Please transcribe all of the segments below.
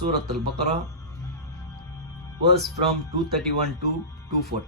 Surah al-Baqarah, verse from 231 to 240.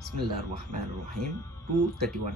Bismillah ar-Rahman ar-Rahim. 231.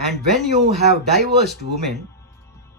And when you have divorced women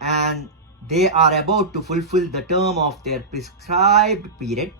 and they are about to fulfill the term of their prescribed period,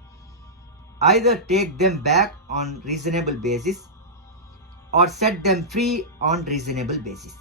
either take them back on reasonable basis or set them free on reasonable basis.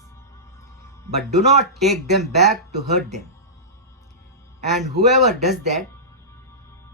But do not take them back to hurt them. And whoever does that,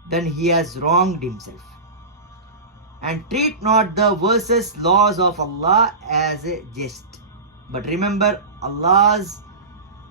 then he has wronged himself. And treat not the verses laws of Allah as a jest, but remember Allah's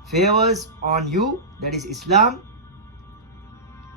favors on you, that is Islam,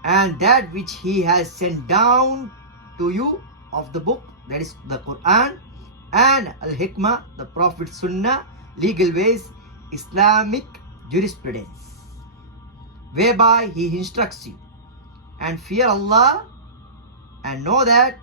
and that which He has sent down to you of the book, that is the Quran, and Al-Hikmah, the Prophet's Sunnah, legal ways, Islamic jurisprudence, whereby He instructs you. And fear Allah and know that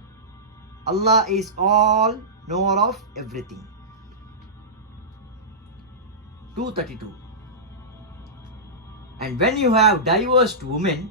Allah is all knower of everything. 232. And when you have divorced women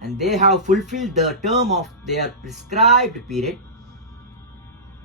and they have fulfilled the term of their prescribed period,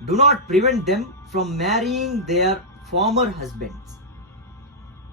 do not prevent them from marrying their former husbands.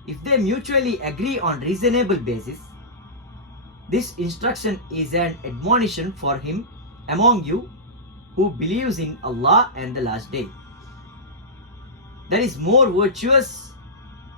If they mutually agree on reasonable basis, this instruction is an admonition for him among you who believes in Allah and the last day. That is more virtuous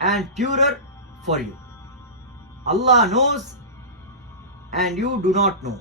and purer for you. Allah knows and you do not know.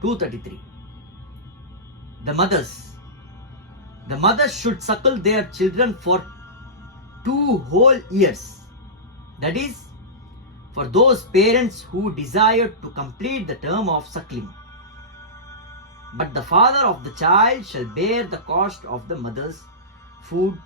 233. The mothers should suckle their children for 2 whole years. That is, for those parents who desire to complete the term of suckling. But the father of the child shall bear the cost of the mother's food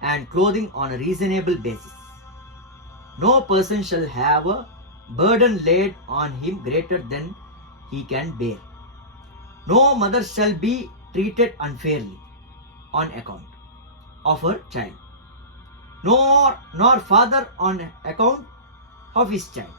and clothing on a reasonable basis. No person shall have a burden laid on him greater than he can bear. No mother shall be treated unfairly on account of her child, nor father on account of his child.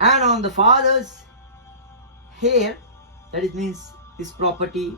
And on the father's heir, that it means his property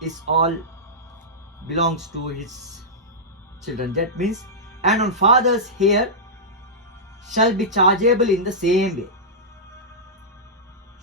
is all belongs to his children. That means, and on father's heir shall be chargeable in the same way.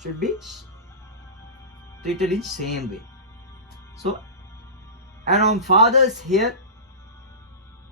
Should be treated in same way. So, and on father's heir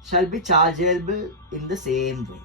shall be chargeable in the same way.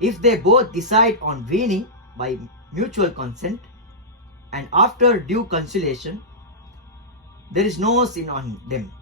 If they both decide on weaning by mutual consent and after due conciliation, there is no sin on them.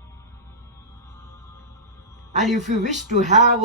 And if you wish to have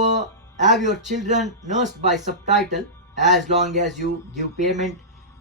your children nursed by subtitle, as long as you give payment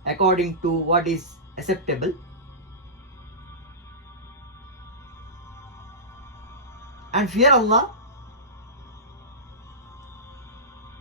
according to what is acceptable, and fear Allah,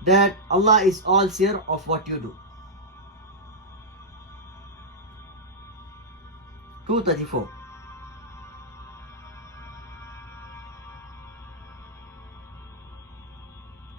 that Allah is all seer of what you do. 234.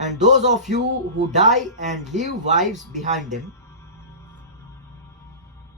And those of you who die and leave wives behind them,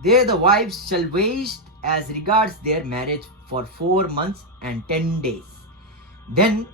they the wives shall waste as regards their marriage for 4 months and 10 days. Then,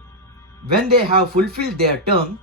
when they have fulfilled their term,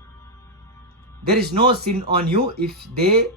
there is no sin on you if they,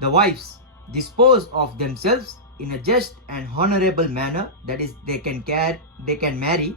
the wives, dispose of themselves in a just and honorable manner, that is, they can marry,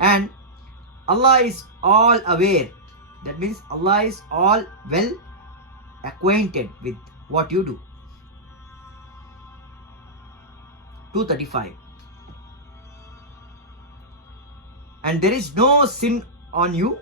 and Allah is all aware. That means Allah is all well acquainted with what you do. 235. And there is no sin on you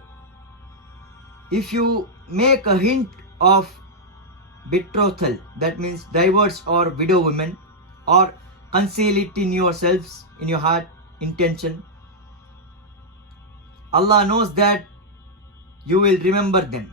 if you make a hint of betrothal, that means divorce or widow women, or conceal it in yourselves, in your heart, intention. Allah knows that you will remember them.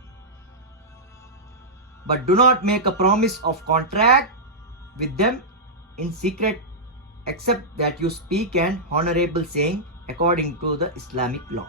But do not make a promise of contract with them in secret, except that you speak an honorable saying according to the Islamic law.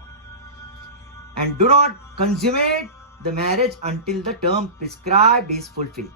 And do not consummate the marriage until the term prescribed is fulfilled.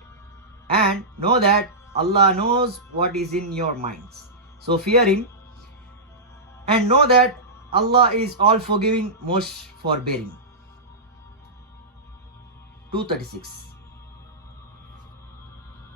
And know that Allah knows what is in your minds. So fear Him and know that Allah is all forgiving, most forbearing. 236.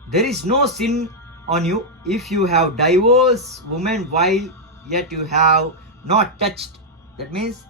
There is no sin on you if you have divorced women while yet you have not touched, that means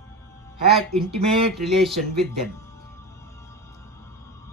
had intimate relation with them,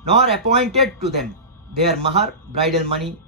nor appointed to them their mahar, bridal money,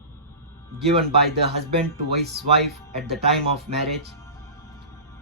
given by the husband to his wife at the time of marriage,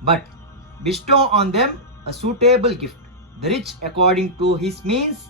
but bestow on them a suitable gift, the rich according to his means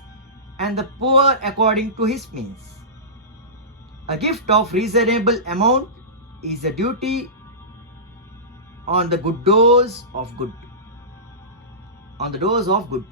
and the poor according to his means. A gift of reasonable amount is a duty on the good doors of good. On the doors of good.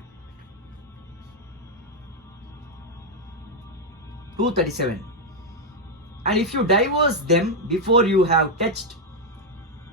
237. And if you divorce them before you have touched,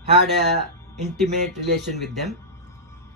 had a intimate relation with them,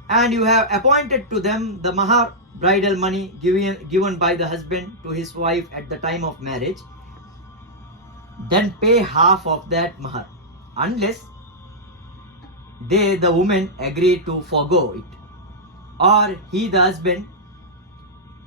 and you have appointed to them the mahar, bridal money given by the husband to his wife at the time of marriage, then pay half of that mahar, unless they, the woman, agree to forego it, or he, the husband,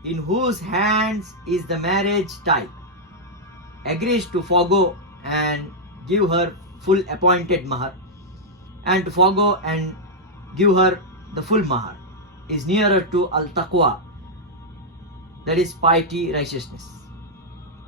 in whose hands is the marriage tie, agrees to forego and give her full appointed mahar, and to forego and give her the full mahar, is nearer to al-taqwa, that is piety, righteousness.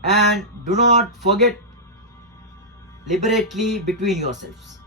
And do not forget liberately between yourselves.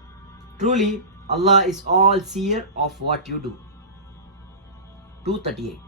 Truly, Allah is all seer of what you do. 238.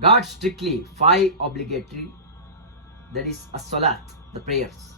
God strictly 5 obligatory, that is as-salat, the prayers.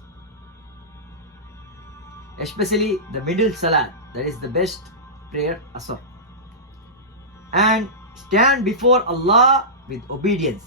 Especially the middle salat, that is the best prayer, asr. And stand before Allah with obedience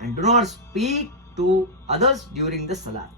and do not speak to others during the salat.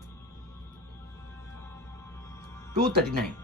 239.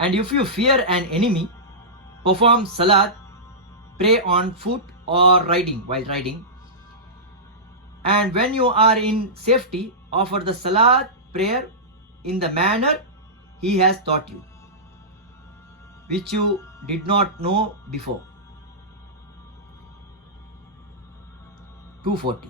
And if you fear an enemy, perform salat, pray on foot or riding, while riding. And when you are in safety, offer the salat prayer in the manner He has taught you, which you did not know before. 240.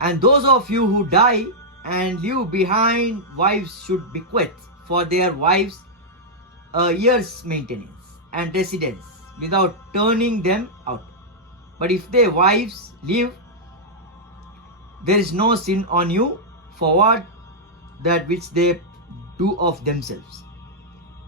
And those of you who die and leave behind wives should bequeath for their wives a year's maintenance and residence without turning them out. But if their wives leave, there is no sin on you for what that which they do of themselves,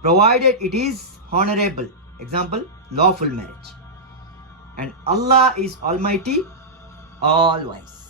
provided it is honorable, example, lawful marriage. And Allah is Almighty, all wise.